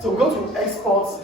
So we go to exports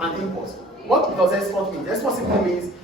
and imports. What does export mean? Export simply means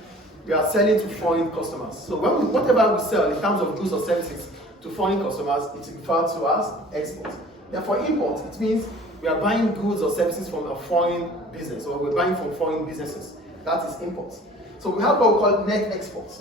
we are selling to foreign customers. So whatever we sell in terms of goods or services to foreign customers, it is referred to as export. Therefore, import, it means we are buying goods or services from a foreign business, or we're buying from foreign businesses. That is import. So we have what we call net export.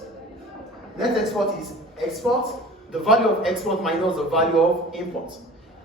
Net export is export, the value of export minus the value of import.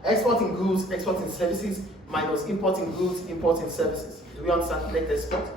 Exporting goods, exporting services, minus importing goods, importing services. Do we understand net export?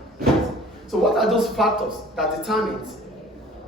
So what are those factors that determines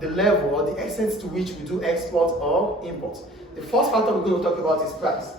the level or the extent to which we do export or import? The first factor we're going to talk about is price.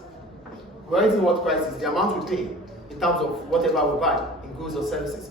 We already know what price is, the amount we pay in terms of whatever we buy in goods or services.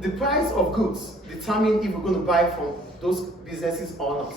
The price of goods determines if we're going to buy from those businesses or not.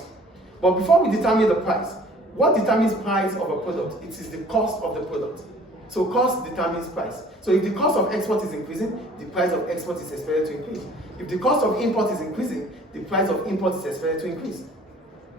But before we determine the price, what determines price of a product? It is the cost of the product. So cost determines price. So if the cost of export is increasing, the price of export is expected to increase. If the cost of import is increasing, the price of import is expected to increase.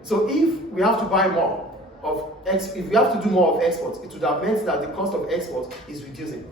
So if we have to buy more if we have to do more of export, it would have meant that the cost of export is reducing.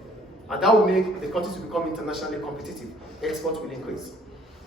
And that will make the country to become internationally competitive. Export will increase.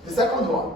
The second one,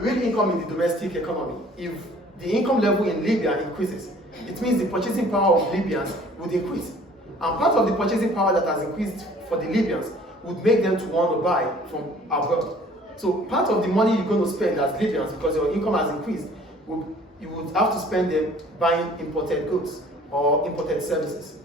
real income in the domestic economy. If the income level in Libya increases, it means the purchasing power of Libyans would increase. And part of the purchasing power that has increased for the Libyans would make them to want to buy from abroad. So part of the money you're going to spend as Libyans, because your income has increased, you would have to spend them buying imported goods or imported services.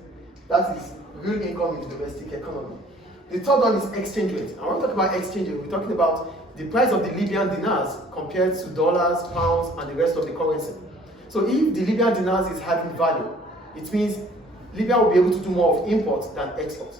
That is real income in the domestic economy. The third one is exchange rate. And when we talk about exchange rate, we're talking about the price of the Libyan dinars compared to dollars, pounds, and the rest of the currency. So if the Libyan dinars is having value, it means Libya will be able to do more of import than export.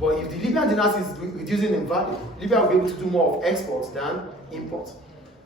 But if the Libyan dinars is reducing in value, Libya will be able to do more of export than import.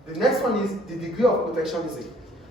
The next one is the degree of protectionism.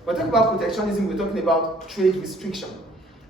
When we talk about protectionism, we're talking about trade restriction.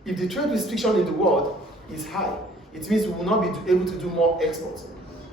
If the trade restriction in the world is high, it means we will not be able to do more export.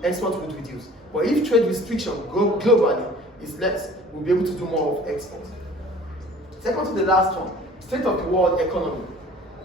Export would reduce. But if trade restriction globally is less, we'll be able to do more of export. Second to the last one, state of the world economy.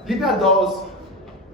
Libya does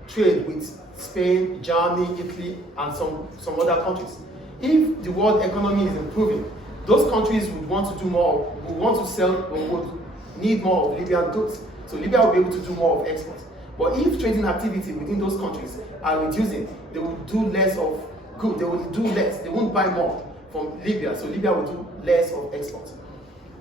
trade with Spain, Germany, Italy, and some other countries. If the world economy is improving, those countries would want to do more, would want to sell, or would need more of Libyan goods. So Libya will be able to do more of export. But if trading activity within those countries are reducing, they will do less of good, they will do less, they won't buy more from Libya, so Libya will do less of export.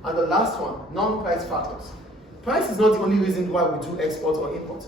And the last one, non-price factors. Price is not the only reason why we do export or import.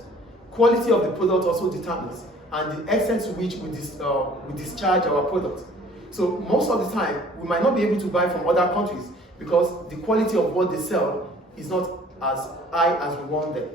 Quality of the product also determines, and the extent to which we discharge our product. So most of the time, we might not be able to buy from other countries because the quality of what they sell is not as high as we want them.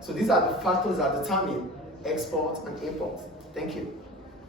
So these are the factors that determine export and import. Thank you.